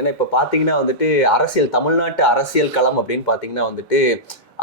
ஏன்னா இப்ப பாத்தீங்கன்னா வந்துட்டு அரசியல் தமிழ்நாட்டு அரசியல் களம் அப்படின்னு பாத்தீங்கன்னா வந்துட்டு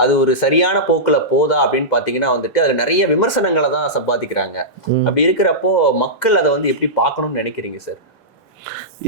அது ஒரு சரியான போக்குல போதா அப்படின்னு பாத்தீங்கன்னா வந்துட்டு அதுல நிறைய விமர்சனங்களை தான் சம்பாதிக்கிறாங்க. ம். அப்படி இருக்கிறப்போ மக்கள் அதை வந்து எப்படி பார்க்கணும்னு நினைக்கிறீங்க சார்?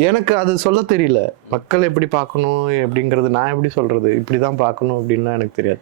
எனக்கு அது சொல்ல தெரியல. மக்கள் எப்படி பார்க்கணும் அப்படிங்கிறது நான் எப்படி சொல்றது? இப்படிதான் பார்க்கணும் அப்படின்லாம் எனக்கு தெரியாது.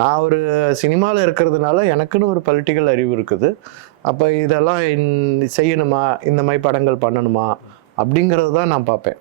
நான் ஒரு சினிமால இருக்கிறதுனால எனக்குன்னு ஒரு பொலிட்டிக்கல் அறிவு இருக்குது. அப்ப இதெல்லாம் செய்யணுமா? இந்த மாதிரி படங்கள் பண்ணணுமா? அப்படிங்கிறது தான் நான் பார்ப்பேன்.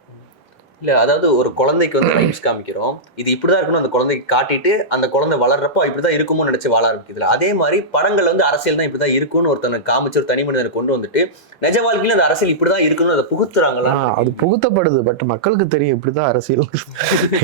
இல்ல அதாவது ஒரு குழந்தைக்கு வந்து ரைம்ஸ் காமிக்கிறோம், இது இப்படிதான் இருக்கணும் அந்த குழந்தைக்கு காட்டிட்டு அந்த குழந்தை வளர்றப்போ இப்படிதான் இருக்குமோ நினைச்சு வாழ ஆரம்பிக்குது. அதே மாதிரி படங்கள் வந்து அரசியல் தான் இப்படிதான் இருக்கும்னு ஒருத்தனை காமிச்சு ஒரு தனி மனிதனை கொண்டு வந்துட்டு நிஜ வாழ்க்கையில அந்த அரசியல் இப்படிதான் இருக்கணும்னு அதை புகுத்துறாங்களா? அது புகுத்தப்படுது. பட் மக்களுக்கு தெரியும் இப்படிதான் அரசியல்.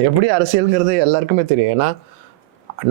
எப்படி அரசியல்ங்கிறது எல்லாருக்குமே தெரியும். ஏன்னா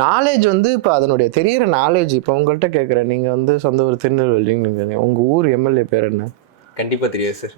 நாலேஜ் வந்து இப்போ அதனுடைய தெரியிற நாலேஜ் இப்போ உங்கள்கிட்ட கேட்குறேன். நீங்கள் வந்து சொந்த ஊர் திருநெல்வேலி, நீங்கள் உங்கள் ஊர் எம்எல்ஏ பேர் என்ன? கண்டிப்பா தெரியாது சார்.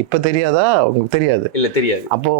இப்போ தெரியாதா? உங்களுக்கு தெரியாது? இல்ல தெரியாது. அப்போ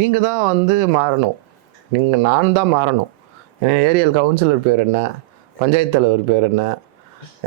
நீங்கள் தான் வந்து மாறணும். நான் தான் மாறணும். ஏரியல் கவுன்சிலர் பேர் என்ன? பஞ்சாயத்து தலைவர் பேர் என்ன?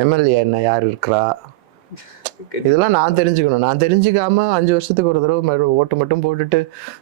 எம்எல்ஏ என்ன? யார் இருக்கிறா? இதெல்லாம் நான் தெரிஞ்சுக்கணும். நான் தெரிஞ்சுக்காம 5 வருஷத்துக்கு ஒரு தடவை ஓட்டு மட்டும் போட்டுட்டு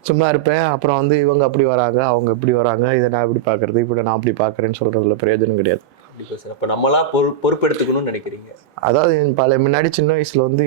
சும்மா இருப்பேன். அப்புறம் வந்து இவங்க அப்படி வராங்க, அவங்க இப்படி வராங்க, இதை நான் இப்படி பார்க்கறது, இப்படி நான் அப்படி பார்க்குறேன்னு சொல்றதுல பிரயோஜனம் கிடையாது. கண்டிப்பா சார். அப்ப நம்மளா பொறுப்பெடுத்துக்கணும்னு நினைக்கிறீங்க? அதாவது முன்னாடி சின்ன வயசுல வந்து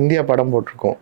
இந்தியா படம் போட்டிருக்கோம்.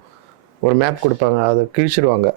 ஒரு மேப் கொடுப்பாங்க, அதை கிழிச்சிடுவாங்க.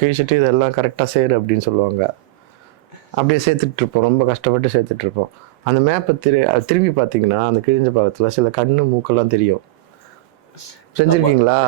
கிழிச்சிட்டு இதெல்லாம் கரெக்டாக சேரு அப்படின்னு சொல்லுவாங்க. அப்படியே சேர்த்துட்டு இருப்போம், ரொம்ப கஷ்டப்பட்டு சேர்த்துட்டு இருப்போம். அந்த மேப்பை திரும்பி பார்த்தீங்கன்னா அந்த கிழிஞ்ச பாகத்தில் சில கண்ணு மூக்கெல்லாம் தெரியும். செஞ்சிருக்கீங்களா?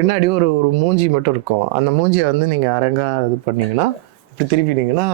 பின்னாடி ஒரு ஒரு மூஞ்சி மட்டும் இருக்கும். அந்த மூஞ்சியை வந்து நீங்கள் அரங்கா இது பண்ணீங்கன்னா, இப்படி திருப்பினீங்கன்னா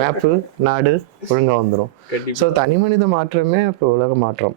மேப்பு நாடு ஒழுங்காக வந்துடும். ஸோ தனி மனித மாற்றமே இப்போ உலக மாற்றம்,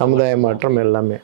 சமுதாய மாற்றம் எல்லாமே.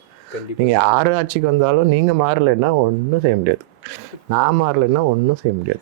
நீங்கள் யார் ஆட்சிக்கு வந்தாலும் நீங்கள் மாறலைன்னா ஒன்றும் செய்ய முடியாது. நான் மாறலைன்னா ஒன்றும் செய்ய முடியாது.